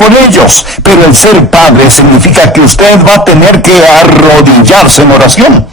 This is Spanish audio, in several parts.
por ellos. Pero el ser padre significa que usted va a tener que arrodillarse en oración.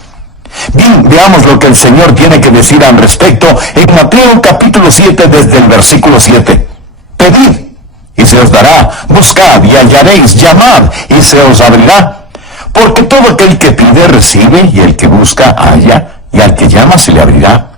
Bien, veamos lo que el Señor tiene que decir al respecto en Mateo capítulo 7 desde el versículo 7. Pedid y se os dará, buscad y hallaréis, llamad y se os abrirá. Porque todo aquel que pide recibe, y el que busca halla, y al que llama se le abrirá.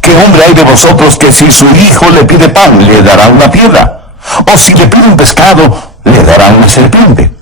¿Qué hombre hay de vosotros que si su hijo le pide pan, le dará una piedra? O si le pide un pescado, le dará una serpiente?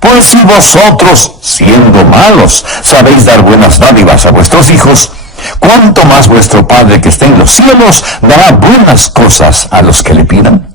Pues si vosotros, siendo malos, sabéis dar buenas dádivas a vuestros hijos, ¿cuánto más vuestro Padre que está en los cielos dará buenas cosas a los que le pidan?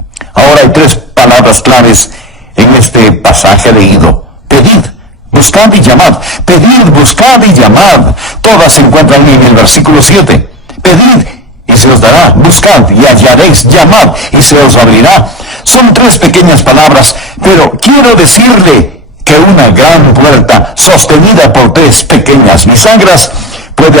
Ahora hay tres palabras claves en este pasaje leído. Pedid, buscad y llamad. Pedid, buscad y llamad. Todas se encuentran en el versículo 7. Pedid y se os dará. Buscad y hallaréis. Llamad y se os abrirá. Son tres pequeñas palabras, pero quiero decirle que una gran puerta, sostenida por tres pequeñas bisagras, puede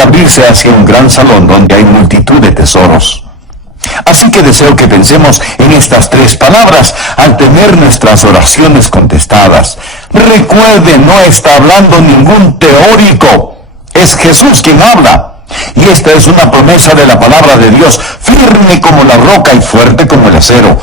abrirse hacia un gran salón donde hay multitud de tesoros. Así que deseo que pensemos en estas tres palabras al tener nuestras oraciones contestadas. Recuerde, no está hablando ningún teórico, es Jesús quien habla. Y esta es una promesa de la palabra de Dios, firme como la roca y fuerte como el acero.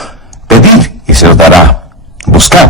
Pedid y se os dará, buscad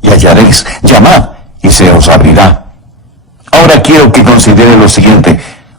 y hallaréis, llamad y se os abrirá. Ahora quiero que considere lo siguiente: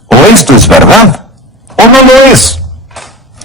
o esto es verdad o no lo es.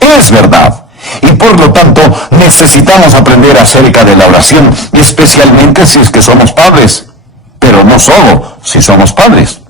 Es verdad, y por lo tanto necesitamos aprender acerca de la oración, especialmente si es que somos padres, pero no solo si somos padres.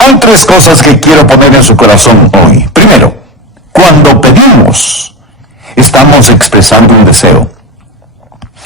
Hay tres cosas que quiero poner en su corazón hoy. Primero, cuando pedimos, estamos expresando un deseo.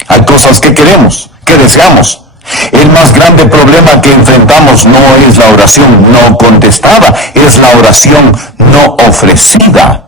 Hay cosas que queremos, que deseamos. El más grande problema que enfrentamos no es la oración no contestada, es la oración no ofrecida.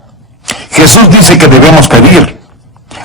Jesús dice que debemos pedir.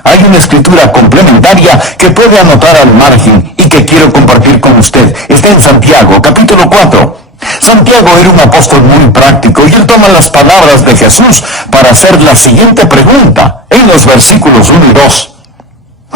Hay una escritura complementaria que puede anotar al margen y que quiero compartir con usted. Está en Santiago, capítulo 4. Santiago era un apóstol muy práctico y él toma las palabras de Jesús para hacer la siguiente pregunta en los versículos 1 y 2.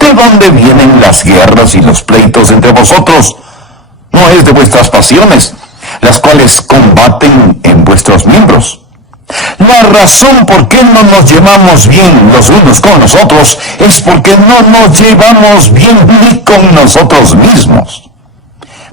¿De dónde vienen las guerras y los pleitos entre vosotros? ¿No es de vuestras pasiones, las cuales combaten en vuestros miembros? La razón por qué no nos llevamos bien los unos con los otros es porque no nos llevamos bien ni con nosotros mismos.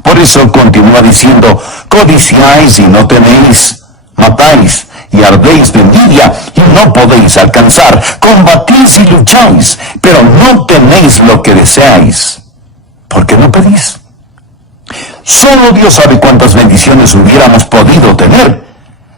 Por eso continúa diciendo: codiciáis y no tenéis, matáis y ardéis de envidia y no podéis alcanzar, combatís y lucháis, pero no tenéis lo que deseáis. ¿Por qué no pedís? Solo Dios sabe cuántas bendiciones hubiéramos podido tener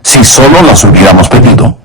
si solo las hubiéramos pedido.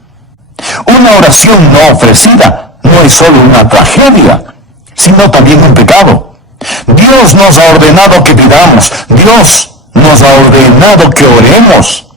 Una oración no ofrecida no es solo una tragedia, sino también un pecado. Dios nos ha ordenado que pidamos, Dios nos ha ordenado que oremos.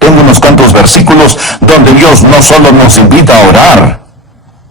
Tengo unos cuantos versículos donde Dios no solo nos invita a orar,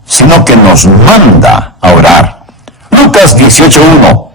sino que nos manda a orar. Lucas 18:1.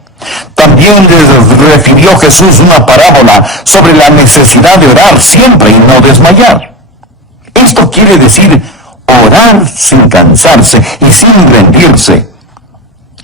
También les refirió Jesús una parábola sobre la necesidad de orar siempre y no desmayar. Esto quiere decir orar sin cansarse y sin rendirse.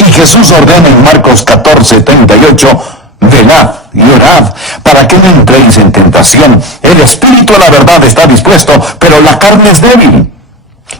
Y Jesús ordena en Marcos 14:38, velad y orad para que no entréis en tentación. El espíritu a la verdad está dispuesto, pero la carne es débil.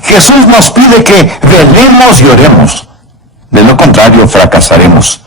Jesús nos pide que velemos y oremos. De lo contrario, fracasaremos.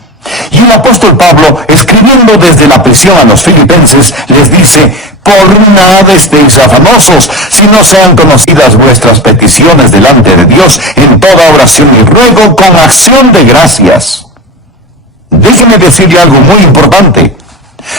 Y el apóstol Pablo, escribiendo desde la prisión a los filipenses, les dice: por nada estéis afanosos, si no sean conocidas vuestras peticiones delante de Dios en toda oración y ruego con acción de gracias. Déjeme decirle algo muy importante: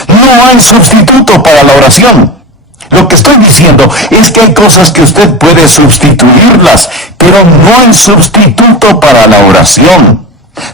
no hay sustituto para la oración. Lo que estoy diciendo es que hay cosas que usted puede sustituirlas, pero no hay sustituto para la oración.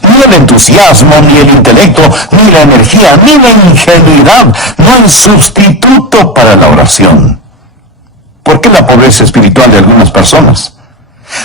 Ni el entusiasmo, ni el intelecto, ni la energía, ni la ingenuidad. No hay sustituto para la oración. ¿Por qué la pobreza espiritual de algunas personas?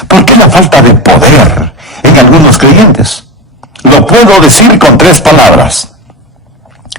¿Por qué la falta de poder en algunos creyentes? Lo puedo decir con tres palabras: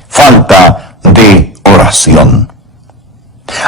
falta de oración.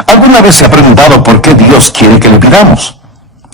¿Alguna vez se ha preguntado por qué Dios quiere que le pidamos?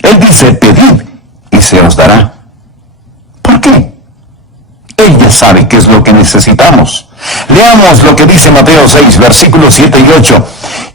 Él dice: pedid y se os dará. ¿Por qué? Padre sabe qué es lo que necesitamos. Leamos lo que dice Mateo 6, versículos 7 y 8.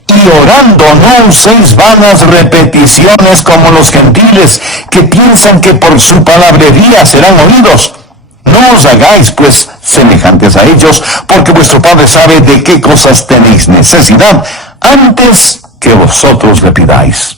Y orando no uséis vanas repeticiones como los gentiles, que piensan que por su palabrería serán oídos. No os hagáis, pues, semejantes a ellos, porque vuestro Padre sabe de qué cosas tenéis necesidad, antes que vosotros le pidáis.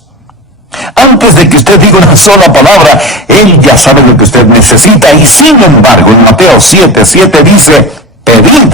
Antes de que usted diga una sola palabra, Él ya sabe lo que usted necesita, y sin embargo, en Mateo 7:7 dice, pedid,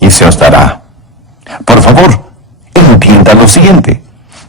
y se os dará. Por favor, entienda lo siguiente.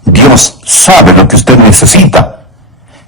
Dios sabe lo que usted necesita,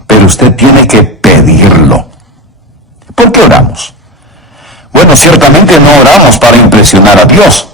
pero usted tiene que pedirlo. ¿Por qué oramos? Bueno, ciertamente no oramos para impresionar a Dios.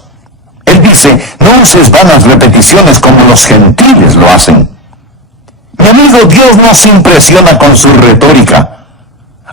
Él dice, no uses vanas repeticiones como los gentiles lo hacen. Mi amigo, Dios no se impresiona con su retórica.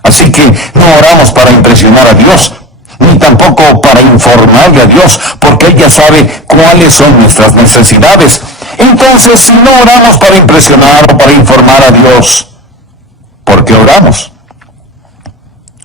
Así que no oramos para impresionar a Dios, ni tampoco para informarle a Dios, porque Él ya sabe cuáles son nuestras necesidades. Entonces, si no oramos para impresionar o para informar a Dios, ¿por qué oramos?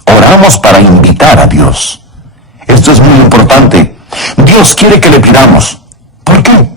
Oramos para invitar a Dios. Esto es muy importante. Dios quiere que le pidamos. ¿Por qué?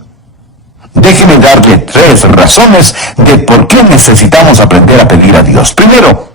Déjeme darle 3 razones de por qué necesitamos aprender a pedir a Dios. Primero,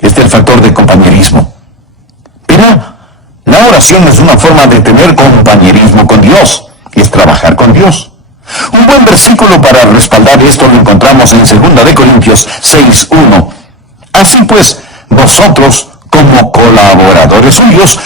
este es el factor de compañerismo. Mira, la oración es una forma de tener compañerismo con Dios. Es trabajar con Dios. Un buen versículo para respaldar esto lo encontramos en 2 de Corintios 6:1. Así pues, vosotros, como colaboradores suyos,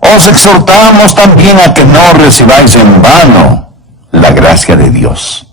os exhortamos también a que no recibáis en vano la gracia de Dios.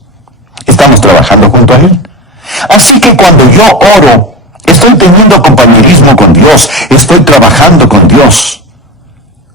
Estamos trabajando junto a Él. Así que cuando yo oro, estoy teniendo compañerismo con Dios, estoy trabajando con Dios.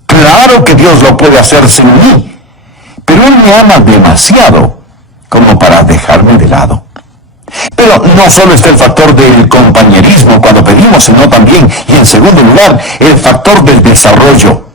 Claro que Dios lo puede hacer sin mí, pero Él me ama demasiado como para dejarme de lado. Pero no solo está el factor del compañerismo cuando pedimos, sino también, y en segundo lugar, el factor del desarrollo.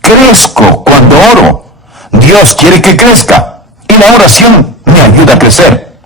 Crezco cuando oro. Dios quiere que crezca, y la oración me ayuda a crecer.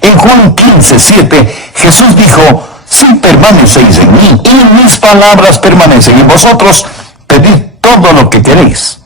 En Juan 15:7, Jesús dijo, si permanecéis en mí, y mis palabras permanecen en vosotros, pedid todo lo que queréis,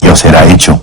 y os será hecho.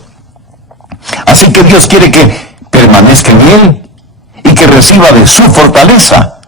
Así que Dios quiere que permanezca en Él, y que reciba de su fortaleza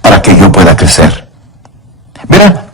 para que yo pueda crecer. Verá,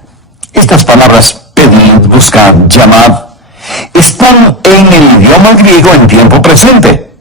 estas palabras, pedid, buscad, llamad, están en el idioma griego en tiempo presente.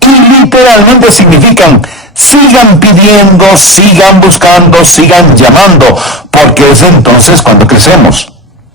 Y literalmente significan, sigan pidiendo, sigan buscando, sigan llamando, porque es entonces cuando crecemos,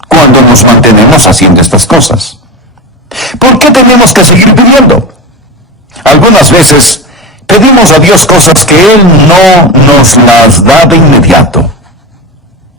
cuando nos mantenemos haciendo estas cosas. ¿Por qué tenemos que seguir pidiendo? Algunas veces pedimos a Dios cosas que Él no nos las da de inmediato.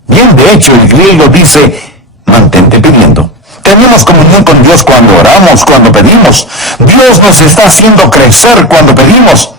Bien, de hecho, el griego dice, mantente pidiendo. Tenemos comunión con Dios cuando oramos, cuando pedimos. Dios nos está haciendo crecer cuando pedimos.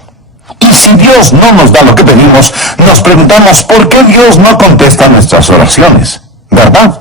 Y si Dios no nos da lo que pedimos, nos preguntamos por qué Dios no contesta nuestras oraciones, ¿verdad?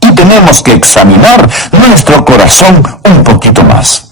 Y tenemos que examinar nuestro corazón un poquito más.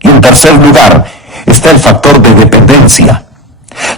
Y en tercer lugar, está el factor de dependencia.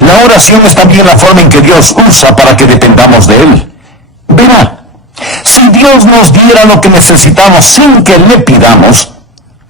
La oración es también la forma en que Dios usa para que dependamos de Él. Verá, si Dios nos diera lo que necesitamos sin que le pidamos,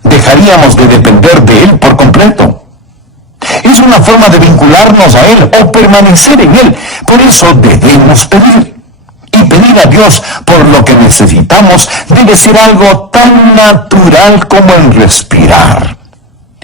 dejaríamos de depender de Él por completo. Es una forma de vincularnos a Él o permanecer en Él. Por eso debemos pedir. Y pedir a Dios por lo que necesitamos debe ser algo tan natural como el respirar.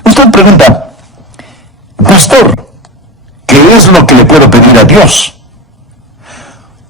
Usted pregunta, pastor, ¿qué es lo que le puedo pedir a Dios?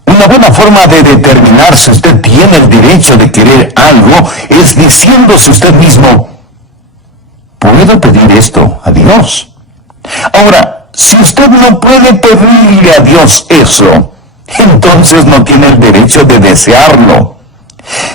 Una buena forma de determinar si usted tiene el derecho de querer algo es diciéndose usted mismo, ¿puedo pedir esto a Dios? Ahora, si usted no puede pedirle a Dios eso, entonces no tiene el derecho de desearlo.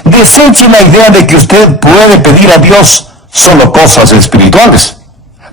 Deseche la idea de que usted puede pedir a Dios solo cosas espirituales,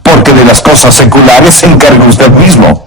porque de las cosas seculares se encarga usted mismo.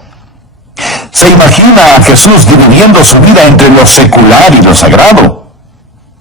¿Se imagina a Jesús dividiendo su vida entre lo secular y lo sagrado?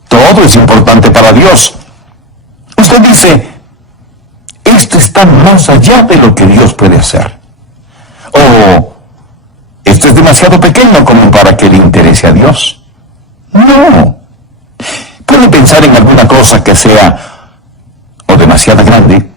Todo es importante para Dios. Usted dice, esto está más allá de lo que Dios puede hacer. O, esto es demasiado pequeño como para que le interese a Dios. No, No. Puede pensar en alguna cosa que sea o demasiado grande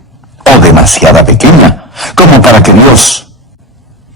o demasiado pequeña, como para que Dios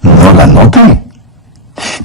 no la note.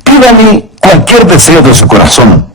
Pídale cualquier deseo de su corazón.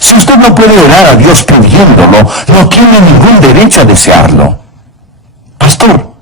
Si usted no puede orar a Dios pidiéndolo, no tiene ningún derecho a desearlo. Pastor,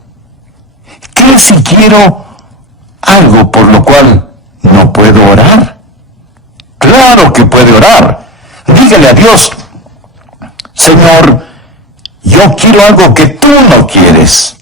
¿qué si quiero algo por lo cual no puedo orar? Claro que puede orar. Dígale a Dios: Señor, yo quiero algo que tú no quieres.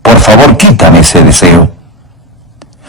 Por favor, quítame ese deseo.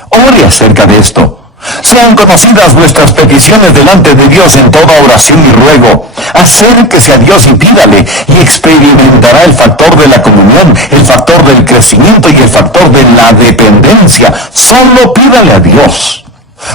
Ore acerca de esto. Sean conocidas vuestras peticiones delante de Dios en toda oración y ruego. Acérquese a Dios y pídale, y experimentará el factor de la comunión, el factor del crecimiento y el factor de la dependencia. Solo pídale a Dios.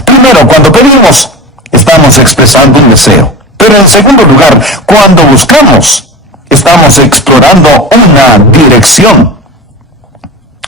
Primero, cuando pedimos, estamos expresando un deseo. Pero en segundo lugar, cuando buscamos, estamos explorando una dirección.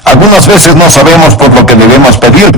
Algunas veces no sabemos por lo que debemos pedir,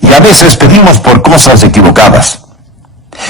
y a veces pedimos por cosas equivocadas.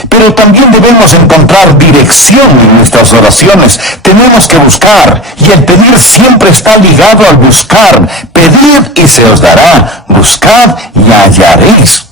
Pero también debemos encontrar dirección en nuestras oraciones. Tenemos que buscar, y el pedir siempre está ligado al buscar. Pedid y se os dará. Buscad y hallaréis.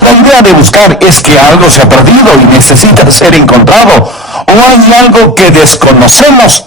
La idea de buscar es que algo se ha perdido y necesita ser encontrado, o hay algo que desconocemos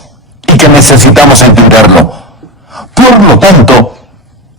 y que necesitamos entenderlo. Por lo tanto,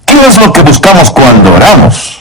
¿qué es lo que buscamos cuando oramos?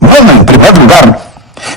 Bueno, en primer lugar,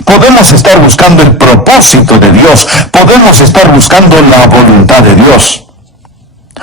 podemos estar buscando el propósito de Dios, podemos estar buscando la voluntad de Dios.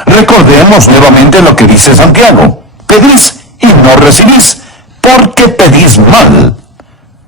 Recordemos nuevamente lo que dice Santiago: pedís y no recibís, porque pedís mal,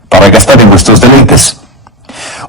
para gastar en vuestros deleites.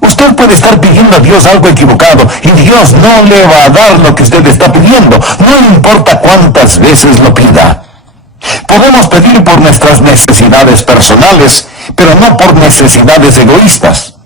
Usted puede estar pidiendo a Dios algo equivocado, y Dios no le va a dar lo que usted está pidiendo, no importa cuántas veces lo pida. Podemos pedir por nuestras necesidades personales, pero no por necesidades egoístas.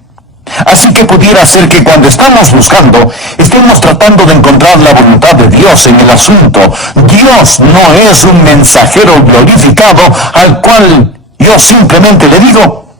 Así que pudiera ser que cuando estamos buscando, estemos tratando de encontrar la voluntad de Dios en el asunto. Dios no es un mensajero glorificado al cual yo simplemente le digo: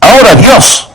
ahora Dios,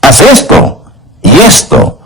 haz esto, y esto,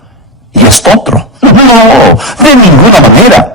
y esto otro. No, de ninguna manera.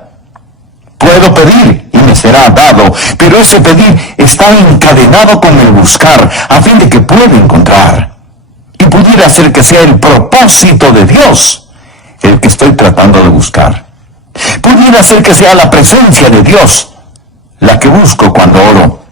Puedo pedir y me será dado, pero ese pedir está encadenado con el buscar, a fin de que pueda encontrar. Y pudiera ser que sea el propósito de Dios el que estoy tratando de buscar. Pudiera ser que sea la presencia de Dios la que busco cuando oro.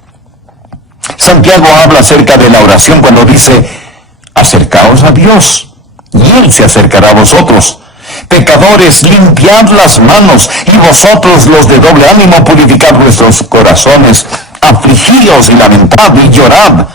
Santiago habla acerca de la oración cuando dice: acercaos a Dios, y Él se acercará a vosotros. Pecadores, limpiad las manos, y vosotros los de doble ánimo, purificad vuestros corazones. Afligíos y lamentad y llorad.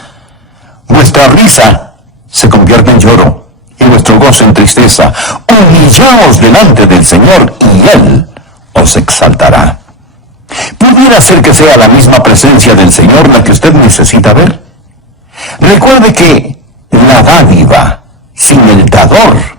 Vuestra risa se convierte en lloro, y vuestro gozo en tristeza. Humillaos delante del Señor, y Él os exaltará. Pudiera ser que sea la misma presencia del Señor la que usted necesita ver. Recuerde que la dádiva sin el dador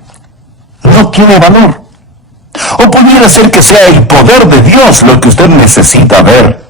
no tiene valor. O pudiera ser que sea el poder de Dios lo que usted necesita ver.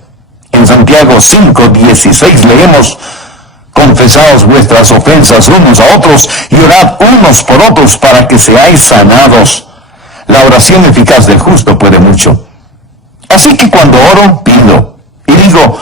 En Santiago 5:16 leemos: confesaos vuestras ofensas unos a otros y orad unos por otros para que seáis sanados. La oración eficaz del justo puede mucho. Así que cuando oro, pido y digo: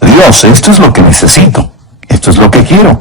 Dios, esto es lo que necesito, esto es lo que quiero.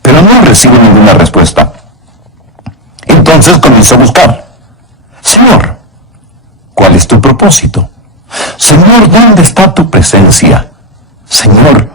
Pero no recibo ninguna respuesta. Entonces comienzo a buscar. Señor, ¿cuál es tu propósito? Señor, ¿dónde está tu presencia? Señor,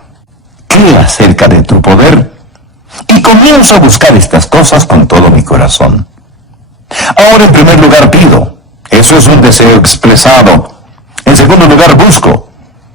¿qué acerca de tu poder? Y comienzo a buscar estas cosas con todo mi corazón. Ahora, en primer lugar, pido. Eso es un deseo expresado. En segundo lugar, busco.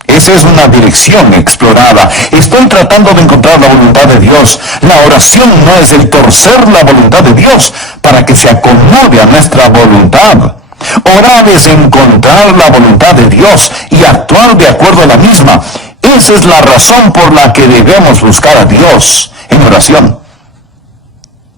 Esa es una dirección explorada. Estoy tratando de encontrar la voluntad de Dios. La oración no es el torcer la voluntad de Dios para que se acomode a nuestra voluntad. Orar es encontrar la voluntad de Dios y actuar de acuerdo a la misma. Esa es la razón por la que debemos buscar a Dios en oración.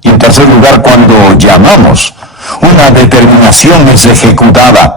Y en tercer lugar, cuando llamamos, una determinación es ejecutada.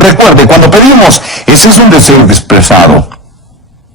Recuerde, cuando pedimos, ese es un deseo expresado.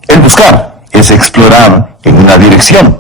El buscar es explorar en una dirección.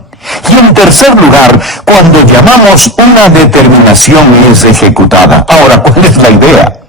Y en tercer lugar, cuando llamamos, una determinación es ejecutada. Ahora, ¿cuál es la idea?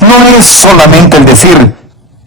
No es solamente el decir,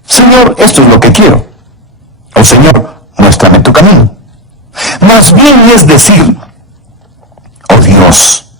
Señor, esto es lo que quiero. O Señor, muéstrame tu camino. Más bien es decir, oh Dios,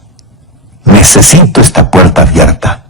necesito esta puerta abierta.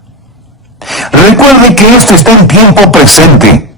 Recuerde que esto está en tiempo presente.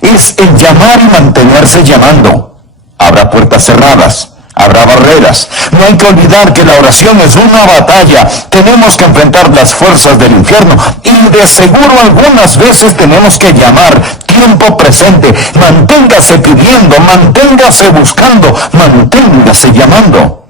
Es el llamar y mantenerse llamando. Habrá puertas cerradas, habrá barreras. No hay que olvidar que la oración es una batalla. Tenemos que enfrentar las fuerzas del infierno y de seguro algunas veces tenemos que llamar. Tiempo presente. Manténgase pidiendo, manténgase buscando, manténgase llamando.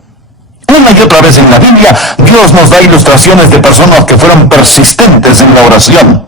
Una y otra vez en la Biblia, Dios nos da ilustraciones de personas que fueron persistentes en la oración.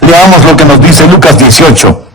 Leamos lo que nos dice Lucas 18.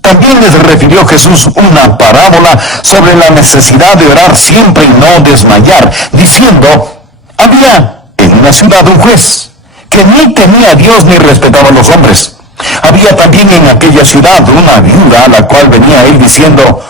También les refirió Jesús una parábola sobre la necesidad de orar siempre y no desmayar, diciendo, había en una ciudad un juez que ni temía a Dios ni respetaba a los hombres. Había también en aquella ciudad una viuda a la cual venía él diciendo,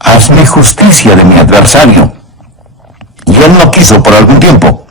hazme justicia de mi adversario. Y él no quiso por algún tiempo.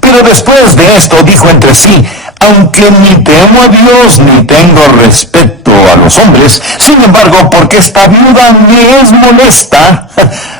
Pero después de esto dijo entre sí, aunque ni temo a Dios ni tengo respeto a los hombres, sin embargo, porque esta viuda me es molesta,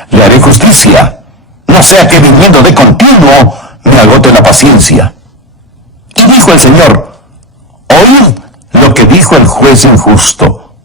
le haré justicia, no sea que viniendo de continuo me agote la paciencia. Y dijo el Señor, oíd lo que dijo el juez injusto.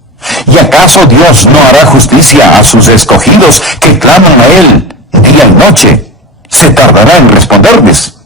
¿Y acaso Dios no hará justicia a sus escogidos que claman a Él día y noche? Se tardará en responderles.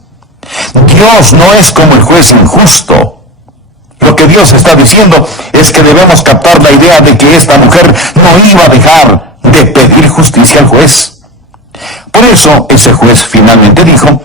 Dios no es como el juez injusto. Lo que Dios está diciendo es que debemos captar la idea de que esta mujer no iba a dejar de pedir justicia al juez. Por eso ese juez finalmente dijo,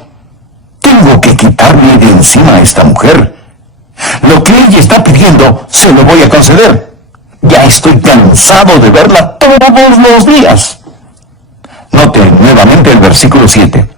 tengo que quitarme de encima a esta mujer. Lo que ella está pidiendo se lo voy a conceder. Ya estoy cansado de verla todos los días. Note nuevamente el versículo 7.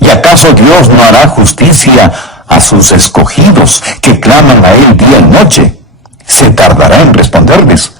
¿Y acaso Dios no hará justicia a sus escogidos que claman a Él día y noche? Se tardará en responderles.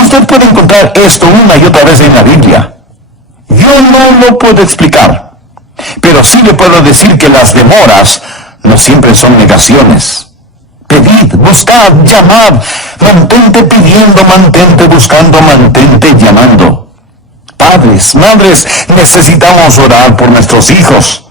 Usted puede encontrar esto una y otra vez en la Biblia. Yo no lo puedo explicar, pero sí le puedo decir que las demoras no siempre son negaciones. Pedid, buscad, llamad, mantente pidiendo, mantente buscando, mantente llamando. Padres, madres, necesitamos orar por nuestros hijos.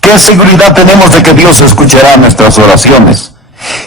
¿Qué seguridad tenemos de que Dios escuchará nuestras oraciones?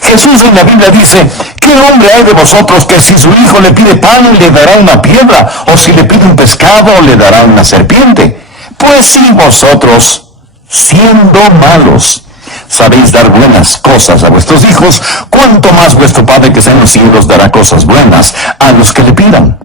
Jesús en la Biblia dice, ¿qué hombre hay de vosotros que si su hijo le pide pan le dará una piedra? ¿O si le pide un pescado le dará una serpiente? Pues si vosotros, siendo malos, sabéis dar buenas cosas a vuestros hijos, ¿cuánto más vuestro Padre que está en los cielos dará cosas buenas a los que le pidan?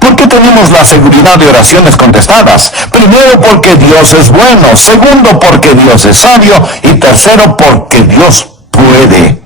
¿Por qué tenemos la seguridad de oraciones contestadas? Primero, porque Dios es bueno. Segundo, porque Dios es sabio. Y tercero, porque Dios puede.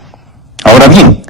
Ahora bien,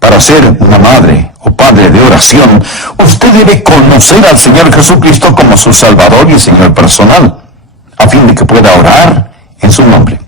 para ser una madre o padre de oración, usted debe conocer al Señor Jesucristo como su Salvador y Señor personal, a fin de que pueda orar en su nombre.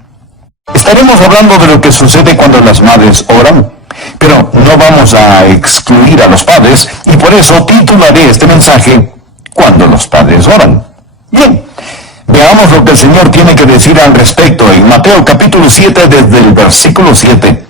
Estaremos hablando de lo que sucede cuando las madres oran, pero no vamos a excluir a los padres, y por eso titularé este mensaje, Cuando los padres oran. Bien, veamos lo que el Señor tiene que decir al respecto en Mateo capítulo 7, desde el versículo 7.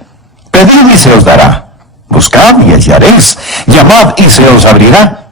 Pedid y se os dará, buscad y hallaréis, llamad y se os abrirá,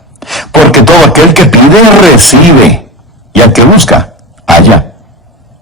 porque todo aquel que pide recibe, y al que busca, halla,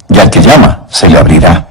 y al que llama, se le abrirá.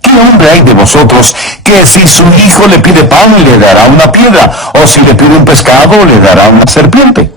¿Qué hombre hay de vosotros que si su hijo le pide pan le dará una piedra, o si le pide un pescado le dará una serpiente?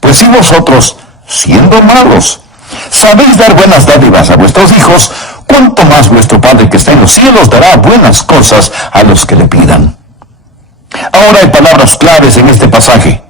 Pues si vosotros, siendo malos, sabéis dar buenas dádivas a vuestros hijos, cuánto más vuestro Padre que está en los cielos dará buenas cosas a los que le pidan. Ahora hay palabras claves en este pasaje.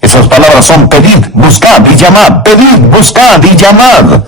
Esas palabras son pedid, buscad y llamad, pedid, buscad y llamad.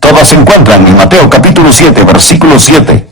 Todas se encuentran en Mateo capítulo 7, versículo 7.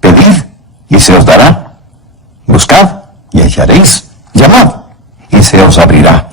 Pedid y se os dará, buscad y hallaréis, llamad y se os abrirá.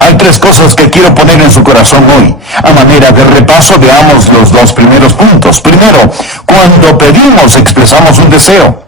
Hay tres cosas que quiero poner en su corazón hoy. A manera de repaso, veamos los dos primeros puntos. Primero, cuando pedimos expresamos un deseo.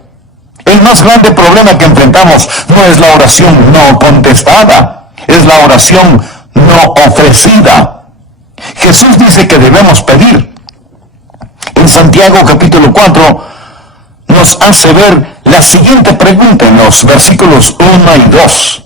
El más grande problema que enfrentamos no es la oración no contestada, es la oración no ofrecida. Jesús dice que debemos pedir. En Santiago capítulo 4 nos hace ver la siguiente pregunta en los versículos 1 y 2.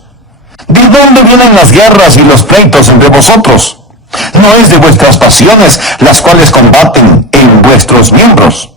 ¿De dónde vienen las guerras y los pleitos entre vosotros? ¿No es de vuestras pasiones las cuales combaten en vuestros miembros?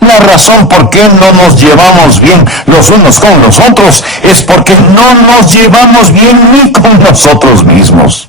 La razón por qué no nos llevamos bien los unos con los otros es porque no nos llevamos bien ni con nosotros mismos.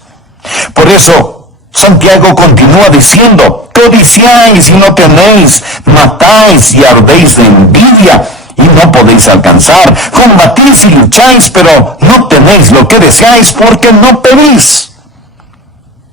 Por eso, Santiago continúa diciendo: codiciáis y no tenéis, matáis y ardéis de envidia y no podéis alcanzar, combatís y lucháis, pero no tenéis lo que deseáis porque no pedís.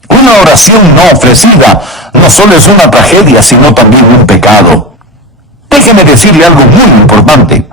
Una oración no ofrecida no solo es una tragedia, sino también un pecado. Déjeme decirle algo muy importante.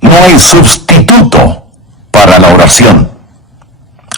No hay sustituto para la oración.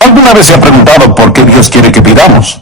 ¿Alguna vez se ha preguntado por qué Dios quiere que pidamos?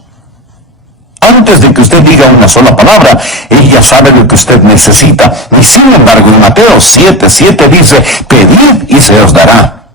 Antes de que usted diga una sola palabra, Él ya sabe lo que usted necesita. Y sin embargo, en Mateo 7:7 dice: pedid y se os dará.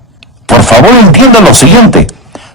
Por favor, entienda lo siguiente.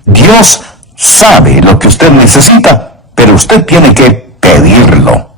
Dios sabe lo que usted necesita, pero usted tiene que pedirlo.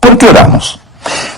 ¿Por qué oramos?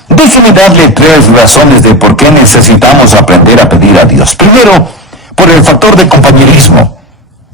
Déjeme darle 3 razones de por qué necesitamos aprender a pedir a Dios. Primero, por el factor de compañerismo.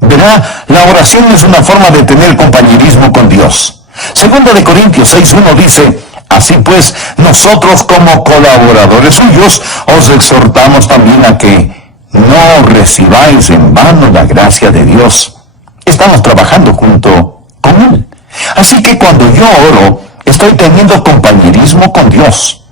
Verá, la oración es una forma de tener compañerismo con Dios. Segunda de Corintios 6:1 dice: así pues, nosotros como colaboradores suyos os exhortamos también a que no recibáis en vano la gracia de Dios. Estamos trabajando junto con Él. Así que cuando yo oro, estoy teniendo compañerismo con Dios.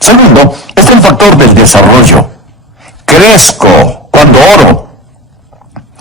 Segundo, es el factor del desarrollo. Crezco cuando oro.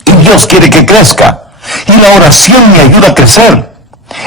Y Dios quiere que crezca. Y la oración me ayuda a crecer.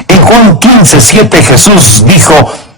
En Juan 15:7 Jesús dijo: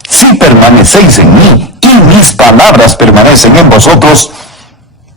si permanecéis en mí y mis palabras permanecen en vosotros,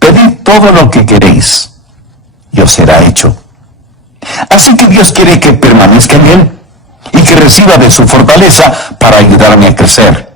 pedid todo lo que queréis y os será hecho. Así que Dios quiere que permanezca en Él y que reciba de su fortaleza para ayudarme a crecer.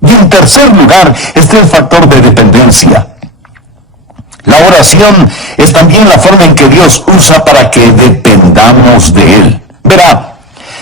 Y en tercer lugar está el factor de dependencia. La oración es también la forma en que Dios usa para que dependamos de Él. Verá,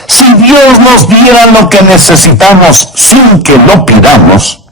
si Dios nos diera lo que necesitamos sin que lo pidamos,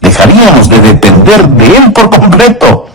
dejaríamos de depender de Él por completo.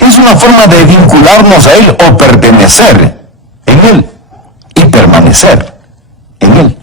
Es una forma de vincularnos a Él o pertenecer en Él y permanecer en Él.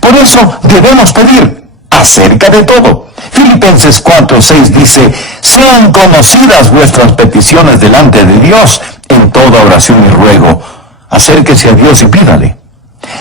Por eso debemos pedir acerca de todo. Filipenses 4:6 dice: sean conocidas vuestras peticiones delante de Dios en toda oración y ruego. Acérquese a Dios y pídale.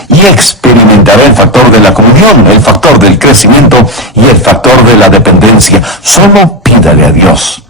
Y experimentará el factor de la comunión, el factor del crecimiento y el factor de la dependencia. Solo pídale a Dios.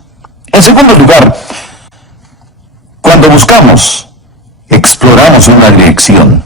En segundo lugar, cuando buscamos, exploramos una dirección.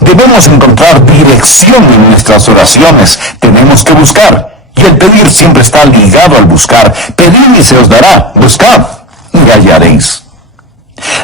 Debemos encontrar dirección en nuestras oraciones. Tenemos que buscar. Y el pedir siempre está ligado al buscar. Pedid y se os dará. Buscad y hallaréis.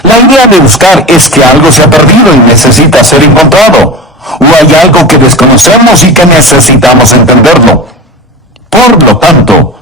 La idea de buscar es que algo se ha perdido y necesita ser encontrado. O hay algo que desconocemos y que necesitamos entenderlo. Por lo tanto,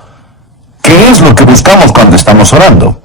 ¿qué es lo que buscamos cuando estamos orando?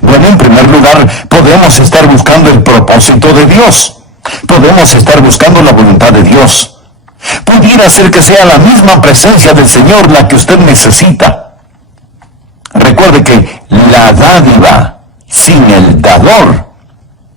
Bueno, en primer lugar, podemos estar buscando el propósito de Dios. Podemos estar buscando la voluntad de Dios. Pudiera ser que sea la misma presencia del Señor la que usted necesita. Recuerde que la dádiva sin el dador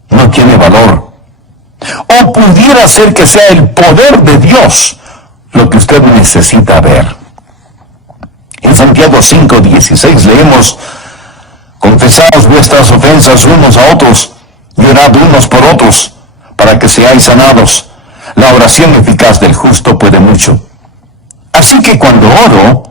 no tiene valor. O pudiera ser que sea el poder de Dios lo que usted necesita ver. En Santiago 5:16 leemos: confesaos vuestras ofensas unos a otros y orad unos por otros, para que seáis sanados. La oración eficaz del justo puede mucho. Así que cuando oro,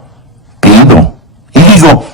pido y digo: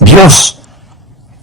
Dios,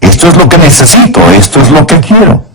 esto es lo que necesito, esto es lo que quiero.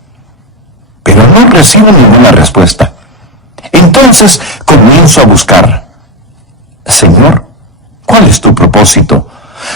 Pero no recibo ninguna respuesta. Entonces comienzo a buscar: Señor, ¿cuál es tu propósito?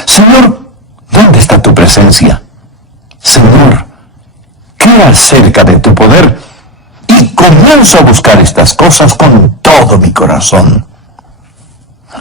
Señor, ¿dónde está tu presencia? Señor, ¿qué acerca de tu poder? Y comienzo a buscar estas cosas con todo mi corazón.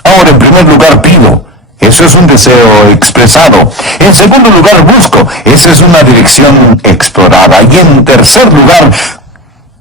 Ahora, en primer lugar, pido. Eso es un deseo expresado. En segundo lugar, busco. Esa es una dirección explorada. Y en tercer lugar,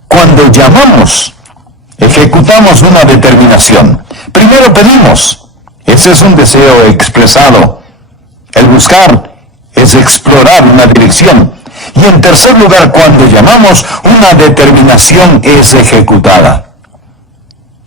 cuando llamamos, ejecutamos una determinación. Primero pedimos. Ese es un deseo expresado. El buscar es explorar una dirección. Y en tercer lugar, cuando llamamos, una determinación es ejecutada.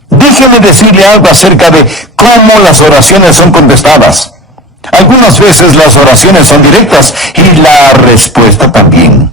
Déjeme decirle algo acerca de cómo las oraciones son contestadas. Algunas veces las oraciones son directas y la respuesta también.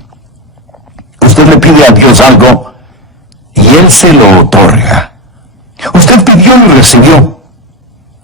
Usted le pide a Dios algo y Él se lo otorga. Usted pidió y recibió.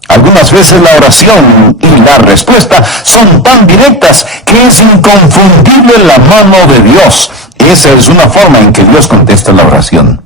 Algunas veces la oración y la respuesta son tan directas que es inconfundible la mano de Dios. Esa es una forma en que Dios contesta la oración.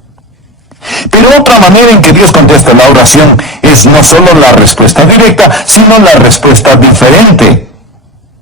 Pero otra manera en que Dios contesta la oración es no solo la respuesta directa, sino la respuesta diferente.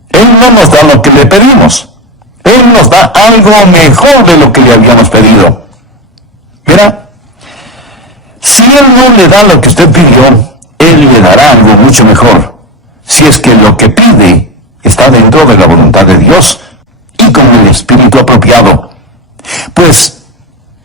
Él no nos da lo que le pedimos. Él nos da algo mejor de lo que le habíamos pedido. Verá, si Él no le da lo que usted pidió, Él le dará algo mucho mejor. Si es que lo que pide está dentro de la voluntad de Dios y con el espíritu apropiado. Pues,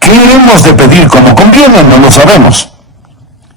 ¿qué hemos de pedir como conviene? No lo sabemos.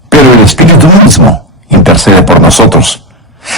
Pero el Espíritu mismo intercede por nosotros.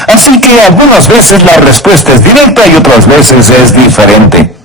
Así que algunas veces la respuesta es directa y otras veces es diferente.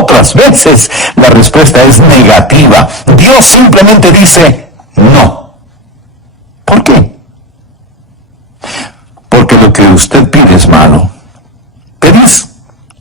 Otras veces la respuesta es negativa. Dios simplemente dice no. ¿Por qué? Porque lo que usted pide es malo. Pedís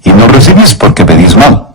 y no recibís porque pedís mal.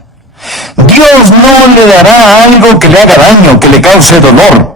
Dios no le dará algo que le haga daño, que le cause dolor.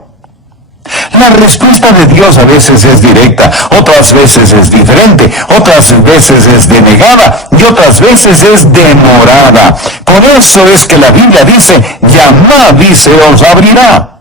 La respuesta de Dios a veces es directa, otras veces es diferente, otras veces es denegada y otras veces es demorada. Por eso es que la Biblia dice, llamad y se os abrirá.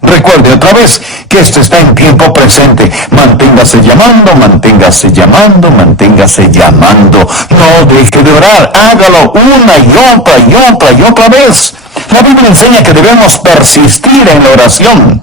Recuerde otra vez que esto está en tiempo presente. Manténgase llamando, manténgase llamando, manténgase llamando. No deje de orar, hágalo una y otra y otra y otra vez. La Biblia enseña que debemos persistir en la oración.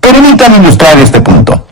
Permítanme ilustrar este punto.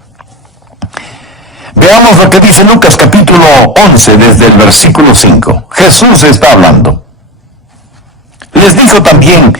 Veamos lo que dice Lucas capítulo 11 desde el versículo 5. Jesús está hablando. Les dijo también,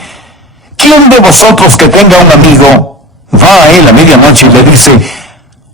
¿quién de vosotros que tenga un amigo va a él a medianoche y le dice,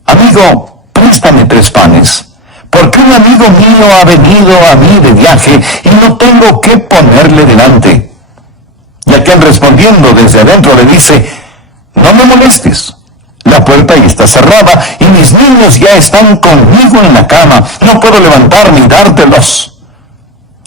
amigo, préstame 3 panes, porque un amigo mío ha venido a mí de viaje y no tengo qué ponerle delante? Y aquel respondiendo desde adentro le dice, no me molestes, la puerta ya está cerrada y mis niños ya están conmigo en la cama, no puedo levantarme y dártelos.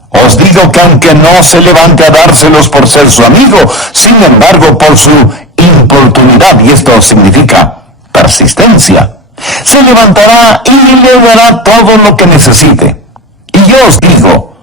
Os digo que aunque no se levante a dárselos por ser su amigo, sin embargo por su importunidad, y esto significa persistencia, se levantará y le dará todo lo que necesite. Y yo os digo,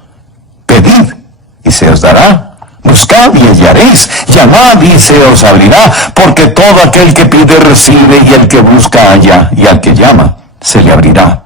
pedid y se os dará, buscad y hallaréis, llamad y se os abrirá, porque todo aquel que pide recibe y el que busca halla, y al que llama se le abrirá.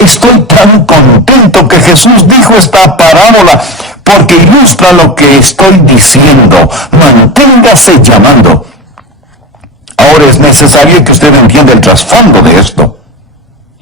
Estoy tan contento que Jesús dijo esta parábola porque ilustra lo que estoy diciendo. Manténgase llamando. Ahora es necesario que usted entienda el trasfondo de esto.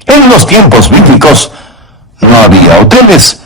En los tiempos bíblicos no había hoteles,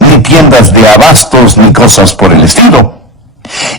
ni tiendas de abastos, ni cosas por el estilo.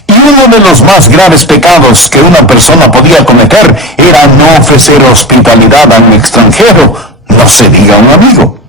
Y uno de los más graves pecados que una persona podía cometer era no ofrecer hospitalidad a un extranjero, no se diga un amigo.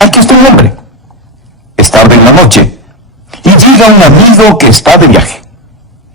Aquí está un hombre. Es tarde en la noche. Y llega un amigo que está de viaje.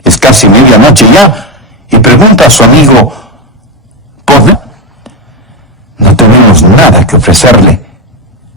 Es casi medianoche ya. Y pregunta a su amigo, ¿por? No tenemos nada que ofrecerle.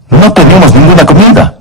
No tenemos ninguna comida.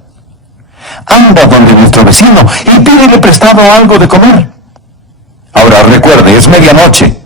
Anda donde nuestro vecino y pídele prestado algo de comer. Ahora recuerde, es medianoche.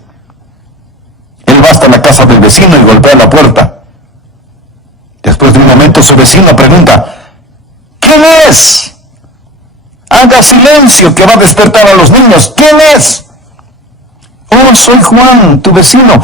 Él va hasta la casa del vecino y golpea la puerta. Después de un momento su vecino pregunta, ¿quién es? Haga silencio que va a despertar a los niños. ¿Quién es? Oh, soy Juan, tu vecino.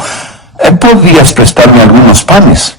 ¿Podrías prestarme algunos panes?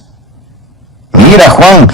Mira, Juan,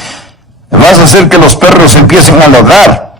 vas a hacer que los perros empiecen a ladrar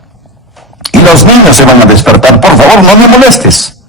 y los niños se van a despertar. Por favor, no me molestes.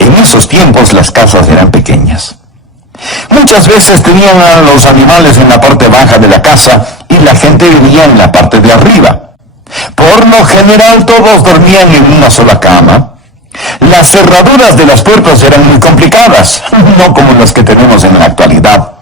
En esos tiempos las casas eran pequeñas. Muchas veces tenían a los animales en la parte baja de la casa y la gente vivía en la parte de arriba. Por lo general todos dormían en una sola cama. Las cerraduras de las puertas eran muy complicadas, no como las que tenemos en la actualidad.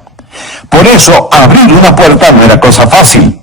Por eso abrir una puerta no era cosa fácil.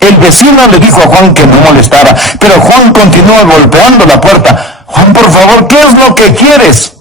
El vecino le dijo a Juan que no molestara, pero Juan continuó golpeando la puerta. Juan, por favor, ¿qué es lo que quieres?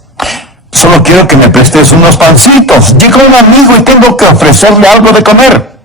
Solo quiero que me prestes unos pancitos. Llegó un amigo y tengo que ofrecerle algo de comer.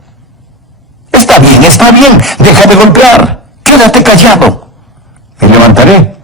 Está bien, deja de golpear. Quédate callado. Me levantaré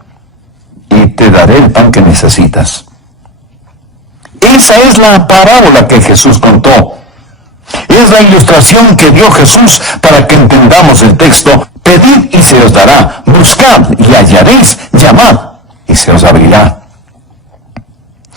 y te daré el pan que necesitas. Esa es la parábola que Jesús contó. Es la ilustración que dio Jesús para que entendamos el texto. Pedid y se os dará, buscad y hallaréis, llamad y se os abrirá.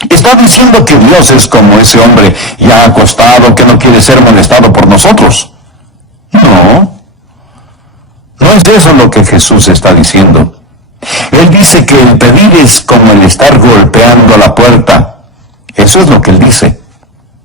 Está diciendo que Dios es como ese hombre ya acostado que no quiere ser molestado por nosotros. No es eso lo que Jesús está diciendo. Él dice que el pedir es como el estar golpeando la puerta. Eso es lo que él dice.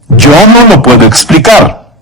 Yo no lo puedo explicar,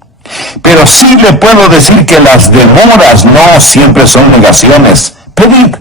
pero sí le puedo decir que las demoras no siempre son negaciones. Pedid,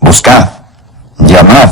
buscad, llamad,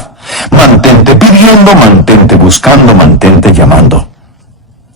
mantente pidiendo, mantente buscando, mantente llamando.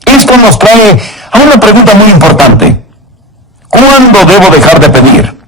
Esto nos trae a una pregunta muy importante. ¿Cuándo debo dejar de pedir?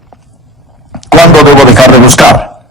¿Cuándo debo dejar de buscar?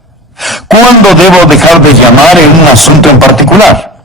¿Cuándo debo dejar de llamar en un asunto en particular?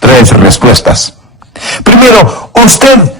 3 respuestas. Primero, usted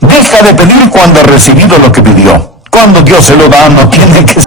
deja de pedir cuando ha recibido lo que pidió. Cuando Dios se lo da, no tiene que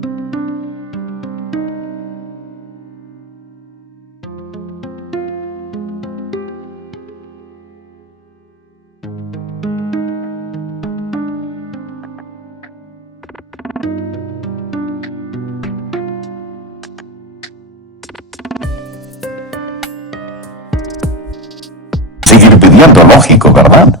seguir pidiendo, lógico, ¿verdad?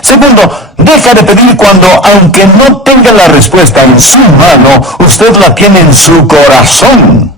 Segundo, deja de pedir cuando, aunque no tenga la respuesta en su mano, usted la tiene en su corazón.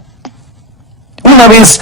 Una vez,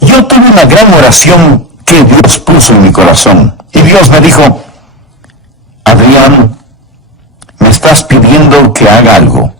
yo tuve una gran oración que Dios puso en mi corazón. Y Dios me dijo, Adrián, me estás pidiendo que haga algo.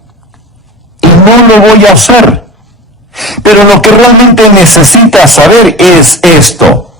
Y no lo voy a hacer. Pero lo que realmente necesitas saber es esto.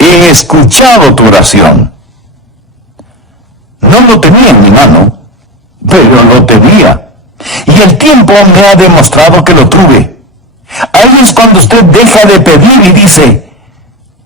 He escuchado tu oración. No lo tenía en mi mano, pero lo tenía. Y el tiempo me ha demostrado que lo tuve. Ahí es cuando usted deja de pedir y dice,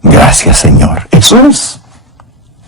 gracias, Señor. Eso es.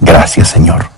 Gracias, Señor.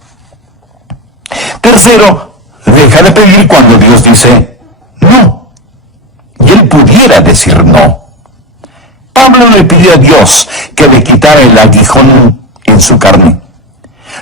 Tercero, deja de pedir cuando Dios dice no. Y él pudiera decir no. Pablo le pidió a Dios que le quitara el aguijón en su carne.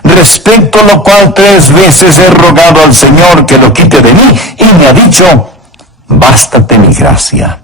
Respecto a lo cual 3 veces he rogado al Señor que lo quite de mí, y me ha dicho, bástate mi gracia.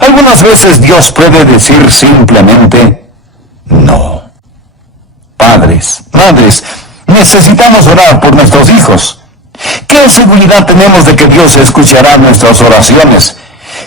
Algunas veces Dios puede decir simplemente no. Padres, madres, necesitamos orar por nuestros hijos. ¿Qué seguridad tenemos de que Dios escuchará nuestras oraciones?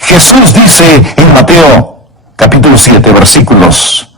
Jesús dice en Mateo capítulo 7, versículos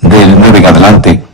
del 9 en adelante,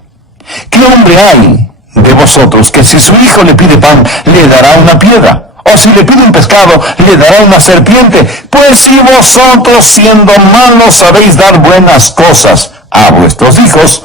¿qué hombre hay de vosotros que si su hijo le pide pan, le dará una piedra? O si le pide un pescado, le dará una serpiente. Pues si vosotros, siendo malos, sabéis dar buenas cosas a vuestros hijos,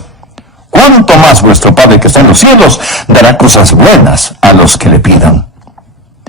¿cuánto más vuestro Padre que está en los cielos dará cosas buenas a los que le pidan?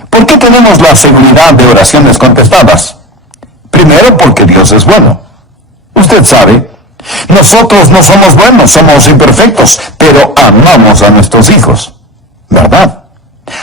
¿Por qué tenemos la seguridad de oraciones contestadas? Primero, porque Dios es bueno. Usted sabe, nosotros no somos buenos, somos imperfectos, pero amamos a nuestros hijos, ¿verdad?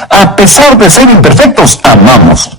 A pesar de ser imperfectos, amamos.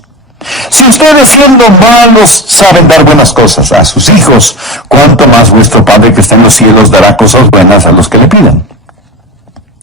Si ustedes siendo malos saben dar buenas cosas a sus hijos, ¿cuánto más vuestro Padre que está en los cielos dará cosas buenas a los que le pidan?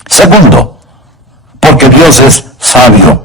Segundo, porque Dios es sabio.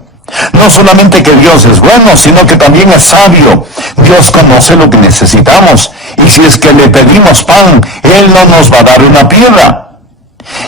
No solamente que Dios es bueno, sino que también es sabio. Dios conoce lo que necesitamos. Y si es que le pedimos pan, Él no nos va a dar una piedra.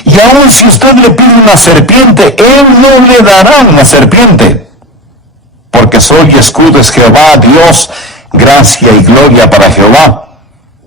Y aun si usted le pide una serpiente, Él no le dará una serpiente. Porque sol y escudo es Jehová, Dios, gracia y gloria para Jehová.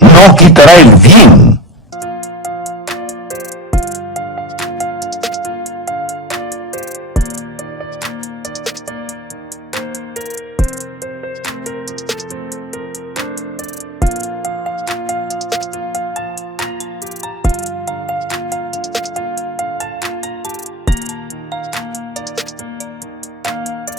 No quitará el bien.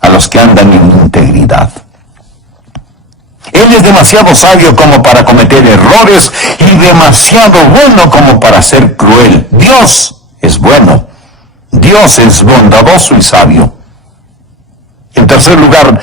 A los que andan en integridad. Él es demasiado sabio como para cometer errores y demasiado bueno como para ser cruel. Dios es bueno. Dios es bondadoso y sabio. En tercer lugar,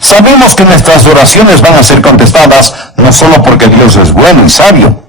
sabemos que nuestras oraciones van a ser contestadas no solo porque Dios es bueno y sabio,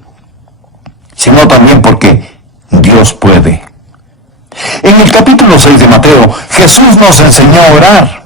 sino también porque Dios puede. En el capítulo 6 de Mateo, Jesús nos enseñó a orar.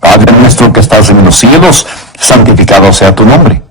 Padre nuestro que estás en los cielos, santificado sea tu nombre.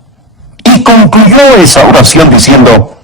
Y concluyó esa oración diciendo,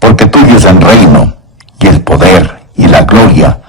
porque tuyo es el reino, y el poder, y la gloria,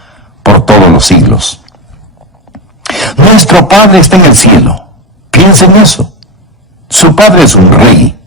por todos los siglos. Nuestro Padre está en el cielo. Piensa en eso. Su Padre es un rey.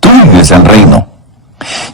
Tuyo es el reino.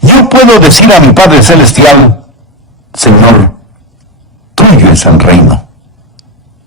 Yo puedo decir a mi Padre Celestial, Señor, tuyo es el reino.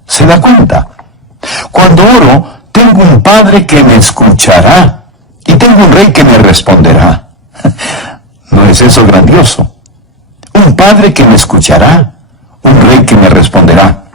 ¿Se da cuenta? Cuando oro, tengo un Padre que me escuchará y tengo un Rey que me responderá. ¿No es eso grandioso? Un Padre que me escuchará, un Rey que me responderá.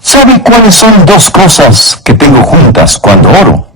¿Sabe cuáles son dos cosas que tengo juntas cuando oro?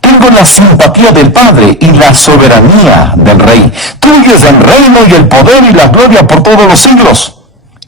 Tengo la simpatía del Padre y la soberanía del Rey. Tuyo es el reino y el poder y la gloria por todos los siglos.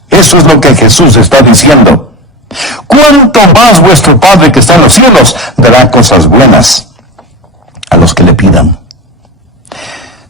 Eso es lo que Jesús está diciendo. ¿Cuánto más vuestro Padre que está en los cielos dará cosas buenas a los que le pidan?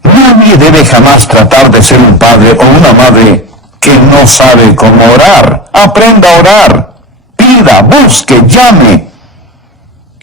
Nadie debe jamás tratar de ser un padre o una madre que no sabe cómo orar. Aprenda a orar. Pida, busque, llame.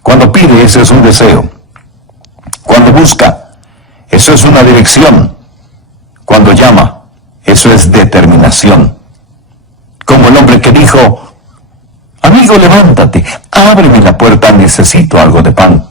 Cuando pide, eso es un deseo. Cuando busca, eso es una dirección. Cuando llama, eso es determinación. Como el hombre que dijo, amigo, levántate, ábreme la puerta, necesito algo de pan.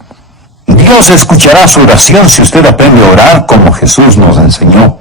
Dios escuchará su oración si usted aprende a orar como Jesús nos enseñó.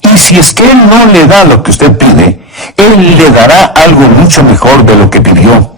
Y si es que Él no le da lo que usted pide, Él le dará algo mucho mejor de lo que pidió.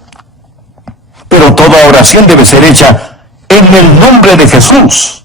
Pero toda oración debe ser hecha en el nombre de Jesús,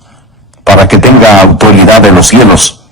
para que tenga autoridad de los cielos.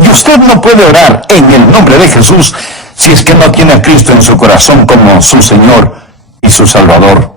Y usted no puede orar en el nombre de Jesús si es que no tiene a Cristo en su corazón como su Señor y su Salvador.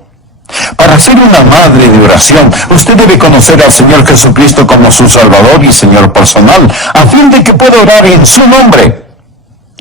Para ser una madre de oración, usted debe conocer al Señor Jesucristo como su Salvador y Señor personal, a fin de que pueda orar en su nombre.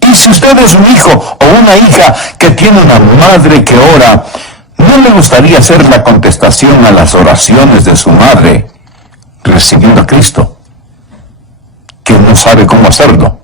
Y si usted es un hijo o una hija que tiene una madre que ora, ¿no le gustaría hacer la contestación a las oraciones de su madre, recibiendo a Cristo, que no sabe cómo hacerlo?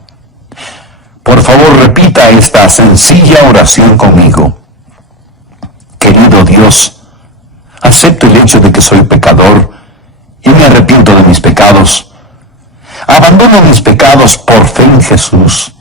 Por favor, repita esta sencilla oración conmigo. Querido Dios, acepto el hecho de que soy pecador y me arrepiento de mis pecados. Abandono mis pecados por fe en Jesús.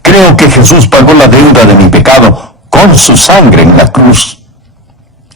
Creo que Jesús pagó la deuda de mi pecado con su sangre en la cruz.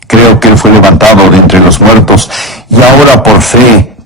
Creo que Él fue levantado de entre los muertos y ahora por fe,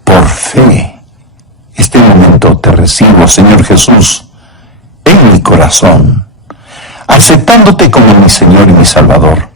este momento recibo, Señor Jesús, en mi corazón, aceptándote como mi Señor y mi Salvador.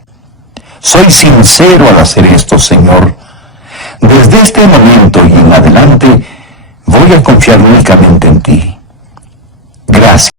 Soy sincero al hacer esto, Señor. Desde este momento y en adelante voy a confiar únicamente en ti.